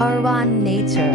Urban nature.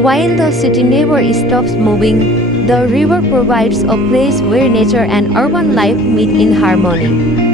While the city never stops moving, the river provides a place where nature and urban life meet in harmony.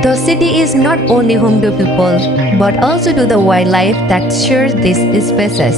The city is not only home to people, but also to the wildlife that shares these spaces.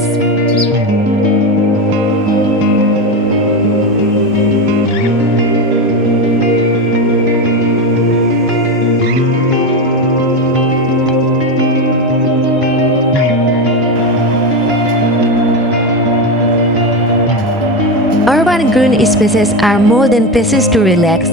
Urban green spaces are more than places to relax.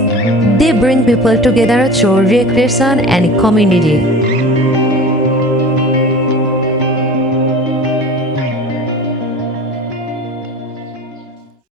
They bring people together through recreation and community.